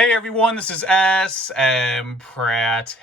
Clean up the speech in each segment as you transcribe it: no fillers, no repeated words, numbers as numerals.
Hey everyone, this is Pratt,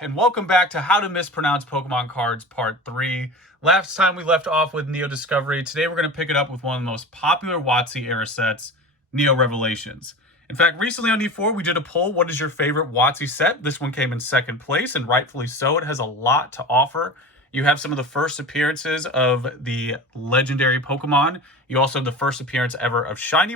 and welcome back to How to Mispronounce Pokemon Cards Part 3. Last time we left off with Neo Discovery. Today we're going to pick it up with one of the most popular WotC era sets, Neo Revelations. In fact, recently on E4 we did a poll, what is your favorite WotC set? This one came in second place, and rightfully so. It has a lot to offer. You have some of the first appearances of the legendary Pokemon. You also have the first appearance ever of shiny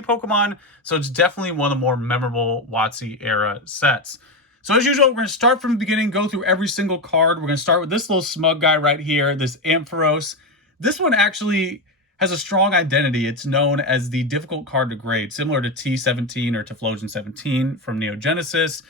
Pokemon. So it's definitely one of the more memorable WotC era sets. So as usual, we're going to start from the beginning, go through every single card. We're going to start with this little smug guy right here, this Ampharos. This one actually has a strong identity. It's known as the difficult card to grade, similar to T17 or Typhlosion 17 from Neo Genesis.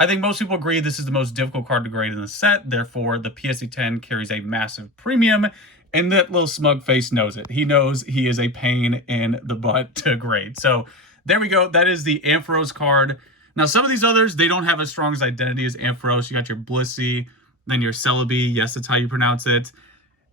I think most people agree this is the most difficult card to grade in the set, therefore the PSA10 carries a massive premium, and that little smug face knows it. He knows he is a pain in the butt to grade. So there we go, that is the Ampharos card. Now some of these others, they don't have as strong as identity as Ampharos. You got your Blissey, then your Celebi, yes, that's how you pronounce it.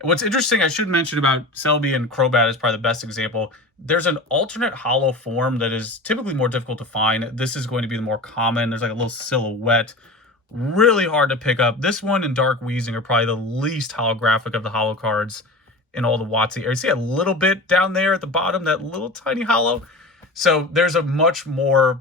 What's interesting, I should mention about Celebi and Crobat is probably the best example. There's an alternate hollow form that is typically more difficult to find. This is going to be the more common. There's like a little silhouette. Really hard to pick up. This one and Dark Weezing are probably the least holographic of the hollow cards in all the WotC. You see a little bit down there at the bottom, that little tiny hollow. So there's a much more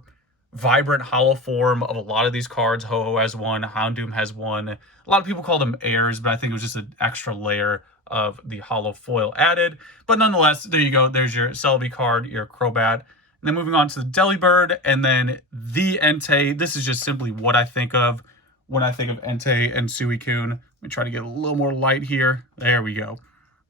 vibrant hollow form of a lot of these cards. Ho-Oh has one, Houndoom has one. A lot of people call them airs, but I think it was just an extra layer of the hollow foil added. But nonetheless, there you go. There's your Celebi card, your Crobat. And then moving on to the Delibird, and then the Entei. This is just simply what I think of when I think of Entei and Suicune. Let me try to get a little more light here. There we go.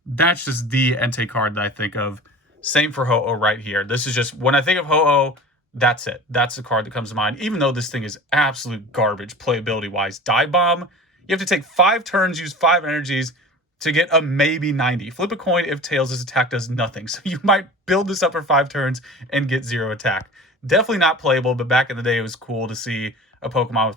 That's just the Entei card that I think of. Same for Ho-Oh right here. This is just, when I think of Ho-Oh, that's it. That's the card that comes to mind. Even though this thing is absolute garbage playability-wise. Dive Bomb, you have to take 5 turns, use 5 energies to get a maybe 90. Flip a coin if Tails' attack does nothing. So you might build this up for 5 turns and get 0 attack. Definitely not playable, but back in the day it was cool to see a Pokemon with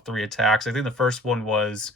3 attacks. I think the first one was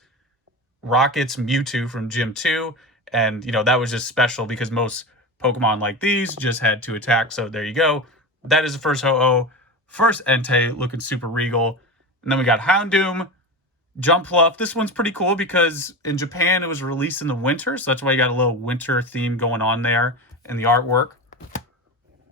Rocket's Mewtwo from Gym 2. And, you know, that was just special because most Pokemon like these just had 2 attacks. So there you go. That is the first Ho-Oh. First Entei, looking super regal. And then we got Houndoom, Jumpluff. This one's pretty cool because in Japan it was released in the winter, so that's why you got a little winter theme going on there in the artwork.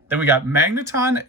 Then we got Magneton.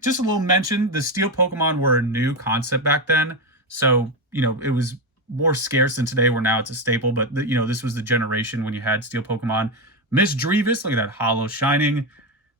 Just a little mention, the Steel Pokemon were a new concept back then, so, you know, it was more scarce than today, where now it's a staple, but, you know, this was the generation when you had Steel Pokemon. Miss Drevis, look at that hollow shining.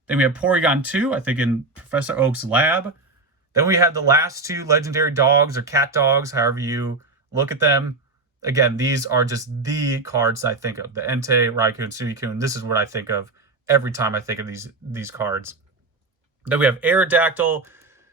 Then we have Porygon 2, I think in Professor Oak's lab. Then we had the last 2 legendary dogs, or cat dogs, however you look at them. Again, these are just the cards I think of. The Entei, Raikou, and Suicune. This is what I think of every time I think of these cards. Then we have Aerodactyl,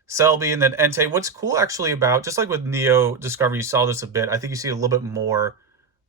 Celebi, and then Entei. What's cool actually about, just like with Neo Discovery, you saw this a bit. I think you see it a little bit more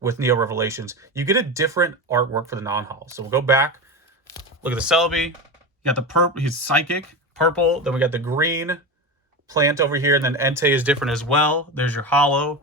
with Neo Revelations. You get a different artwork for the non-holo. So we'll go back. Look at the Celebi. You got the purple, he's psychic, purple. Then we got the green plant over here, and then Entei is different as well. There's your holo.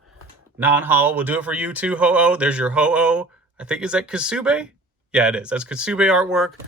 Non-holo, we'll do it for you too, Ho-Oh. There's your Ho-Oh. I think, is that Kasube? Yeah, it is. That's Kasube artwork.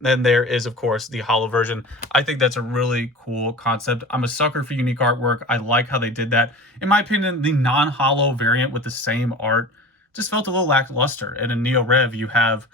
Then there is, of course, the holo version. I think that's a really cool concept. I'm a sucker for unique artwork. I like how they did that. In my opinion, the non-holo variant with the same art just felt a little lackluster. And in Neo Rev, you have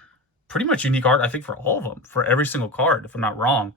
pretty much unique art, I think, for all of them, for every single card, if I'm not wrong.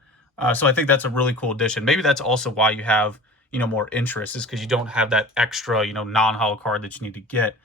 So I think that's a really cool addition. Maybe that's also why you have, you know, more interest, is because you don't have that extra, you know, non-holo card that you need to get.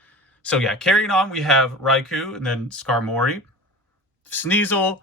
So yeah, carrying on, we have Raikou and then Skarmory. Sneasel.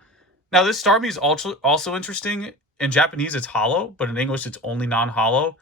Now this Starmie is also interesting. In Japanese, it's holo, but in English, it's only non-holo.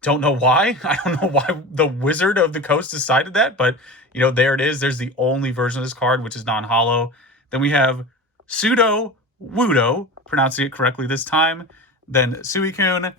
Don't know why. I don't know why the Wizard of the Coast decided that, but, you know, there it is. There's the only version of this card, which is non-holo. Then we have Pseudo Wudo, pronouncing it correctly this time. Then Suicune.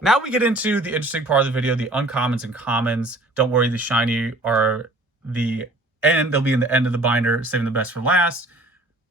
Now we get into the interesting part of the video, the uncommons and commons. Don't worry, the shiny are the end. They'll be in the end of the binder, saving the best for last.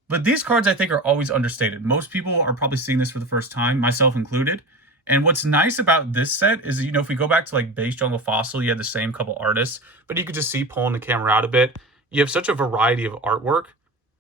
But these cards, I think, are always understated. Most people are probably seeing this for the first time, myself included. And what's nice about this set is, you know, if we go back to like Base Jungle Fossil, you had the same couple artists, but you could just see, pulling the camera out a bit, you have such a variety of artwork,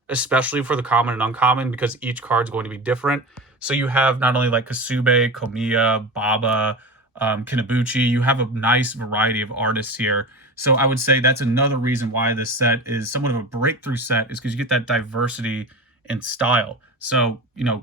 especially for the common and uncommon, because each card's going to be different. So you have not only like Kasube, Komiya, Baba, Kinabuchi. You have a nice variety of artists here. So I would say that's another reason why this set is somewhat of a breakthrough set, is because you get that diversity in style. So,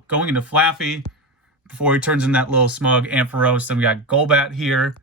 going into Flaffy, before he turns in that little smug Ampharos, then we got Golbat here.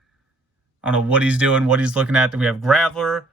I don't know what he's doing, what he's looking at. Then we have Graveler.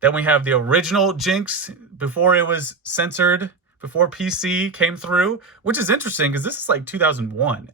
Then we have the original Jinx before it was censored, before PC came through, which is interesting because this is like 2001.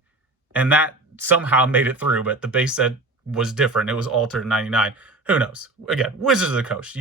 And that somehow made it through, but the base set was different. It was altered in 99. Who knows? Again, Wizards of the Coast.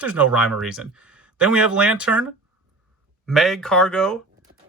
There's no rhyme or reason. Then we have Lantern, Magcargo.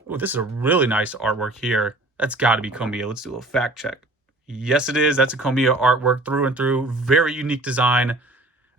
Oh, this is a really nice artwork here. That's got to be Komiya. Let's do a little fact check. Yes, it is. That's a Komiya artwork through and through. Very unique design.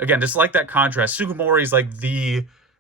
Again, just like that contrast. Sugimori is like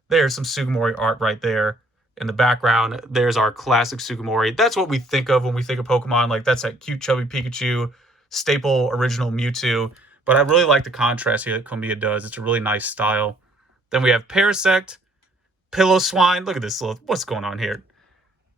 there's some Sugimori art right there in the background. There's our classic Sugimori. That's what we think of when we think of Pokemon. Like, that's that cute, chubby Pikachu, staple original Mewtwo. But I really like the contrast here that Komiya does. It's a really nice style. Then we have Parasect, Pillow-Swine. Look at this what's going on here?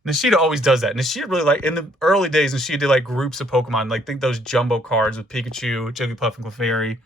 Nishida always does that. Nishida really in the early days, Nishida did like groups of Pokemon. Like, think those jumbo cards with Pikachu, Jigglypuff, and Clefairy.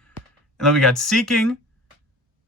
And then we got Seeking.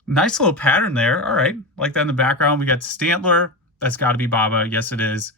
Nice little pattern there. All right. Like that in the background. We got Stampler. That's got to be Baba. Yes, it is.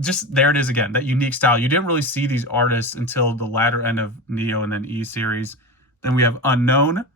Just there it is again. That unique style. You didn't really see these artists until the latter end of Neo and then E series. Then we have Unknown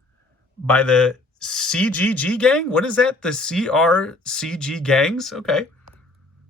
by the CGG gang. What is that? The CRCG gangs? Okay.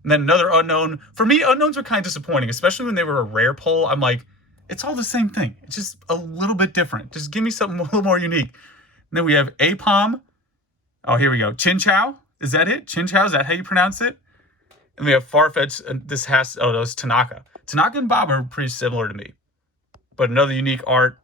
And then another Unknown. For me, Unknowns were kind of disappointing, especially when they were a rare pull. I'm like, it's all the same thing. It's just a little bit different. Just give me something a little more unique. And then we have Apom. Oh, here we go. Chinchou. Is that it? Chinchou? Is that how you pronounce it? And we have Farfetch. And this has, oh, that was Tanaka. Tanaka and Bob are pretty similar to me. But another unique art.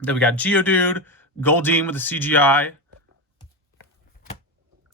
Then we got Geodude. Goldeen with the CGI.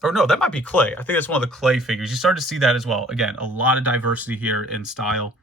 Or no, that might be Clay. I think that's one of the Clay figures. You start to see that as well. Again, a lot of diversity here in style.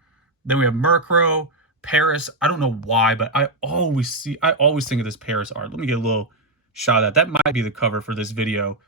Then we have Murkrow, Paris. I don't know why, but I always think of this Paris art. Let me get a little shot at that. That might be the cover for this video.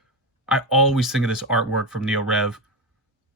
I always think of this artwork from Neo Rev.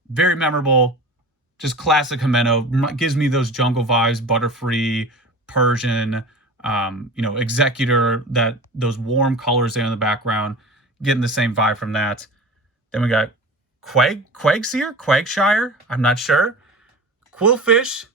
Very memorable. Just classic Himeno. Gives me those jungle vibes. Butterfree, Persian, Executor. Those warm colors there in the background. Getting the same vibe from that. Then we got Quagshire. I'm not sure. Quillfish.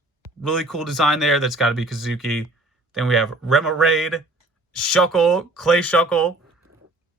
Really cool design there. That's got to be Kazuki. Then we have Remoraid, Shuckle, Clay Shuckle.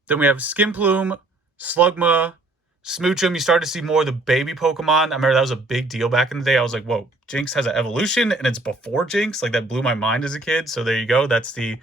Then we have Skimplume, Slugma, Smoochum. You start to see more of the baby Pokemon. I remember that was a big deal back in the day. I was like, whoa, Jinx has an evolution and it's before Jinx. Like, that blew my mind as a kid. So there you go. That's the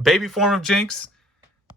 baby form of Jinx.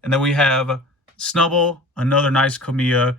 And then we have Snubble, another nice Komiya.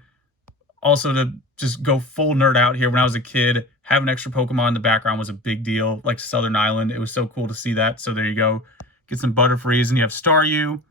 Also, to just go full nerd out here, when I was a kid, having extra Pokemon in the background was a big deal. Like Southern Island, it was so cool to see that. So there you go. Get some Butterfrees, and you have Staryu.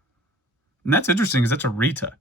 And that's interesting, because that's a Rita.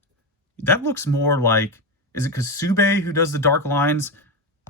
That looks more like, is it Kasube who does the dark lines?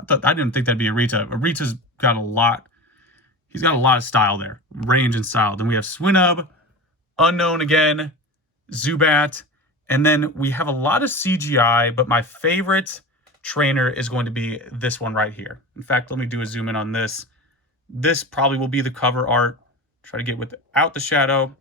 I didn't think that'd be a Rita. A Rita's got a lot. He's got a lot of style there, range and style. Then we have Swinub, Unknown again, Zubat. And then we have a lot of CGI, but my favorite trainer is going to be this one right here. In fact, let me do a zoom in on this. This probably will be the cover art. Try to get without the shadow.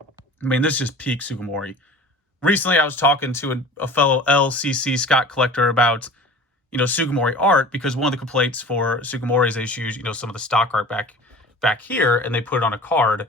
I mean, this is just peak Sugimori. Recently, I was talking to a fellow LCC Scott collector about, Sugimori art, because one of the complaints for Sugimori is they use, some of the stock art back here, and they put it on a card,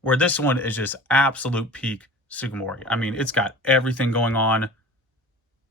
where this one is just absolute peak Sugimori. I mean, it's got everything going on.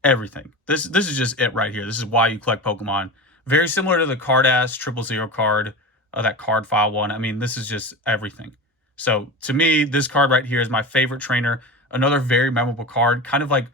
Everything. This is just it right here. This is why you collect Pokemon. Very similar to the Card-Ass 000 card, that card file one. I mean, this is just everything. So to me, this card right here is my favorite trainer. Another very memorable card, kind of like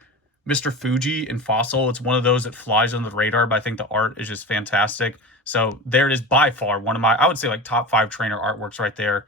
Mr. Fuji in Fossil. It's one of those that flies under the radar, but I think the art is just fantastic. So there it is, by far one of my, I would say, like top 5 trainer artworks right there,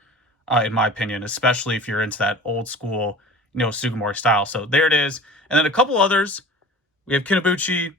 in my opinion, especially if you're into that old school, Sugimori style. So there it is. And then a couple others. We have Kinabuchi, and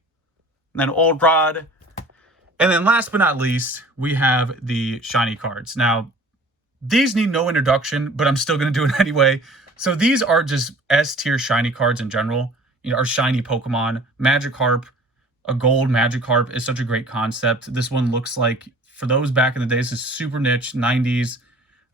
then Old Rod. And then last but not least, we have the shiny cards. Now, these need no introduction, but I'm still going to do it anyway. So these are just S-tier shiny cards in general. Our shiny Pokemon. Magikarp, a gold Magikarp is such a great concept. This one looks like, for those back in the day, this is super niche, 90s.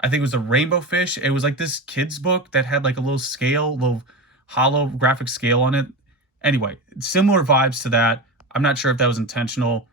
I think it was a Rainbow Fish. It was like this kid's book that had like a little scale, little holographic scale on it. Anyway, similar vibes to that. I'm not sure if that was intentional.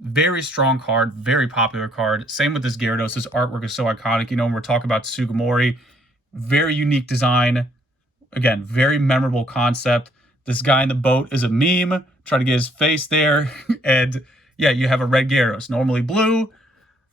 Very strong card, very popular card. Same with this Gyarados. His artwork is so iconic. You know, when we're talking about Sugimori, very unique design. Again, very memorable concept. This guy in the boat is a meme. Try to get his face there. And yeah, you have a red Gyarados, normally blue,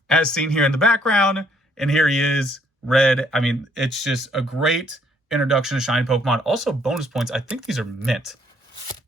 as seen here in the background. And here he is, red. I mean, it's just a great introduction to shiny Pokemon. Also, bonus points. I think these are mint,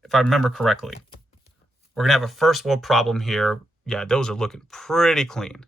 if I remember correctly. We're going to have a first world problem here. Yeah, those are looking pretty clean.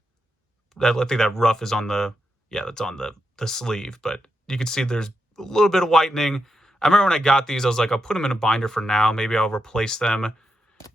I think that rough is on the, yeah, that's on the sleeve. But you can see there's a little bit of whitening. I remember when I got these, I was like, I'll put them in a binder for now. Maybe I'll replace them.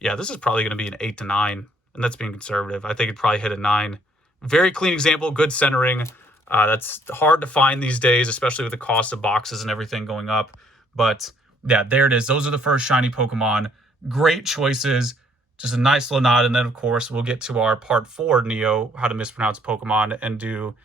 Yeah, this is probably going to be an 8 to 9. And that's being conservative. I think it'd probably hit a 9. Very clean example, good centering. That's hard to find these days, especially with the cost of boxes and everything going up. But yeah, there it is. Those are the first shiny Pokemon. Great choices. Just a nice little nod. And then, of course, we'll get to our part 4, Neo, how to mispronounce Pokemon, and do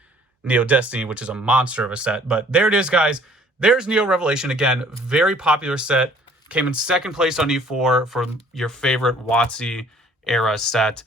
Neo Destiny, which is a monster of a set. But there it is, guys. There's Neo Revelation. Again, very popular set. Came in second place on E4 for your favorite WotC era set.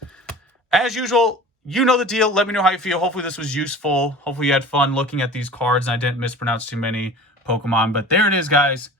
As usual, you know the deal. Let me know how you feel. Hopefully this was useful. Hopefully you had fun looking at these cards and I didn't mispronounce too many Pokemon. But there it is, guys.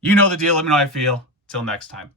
You know the deal. Let me know how you feel. Till next time.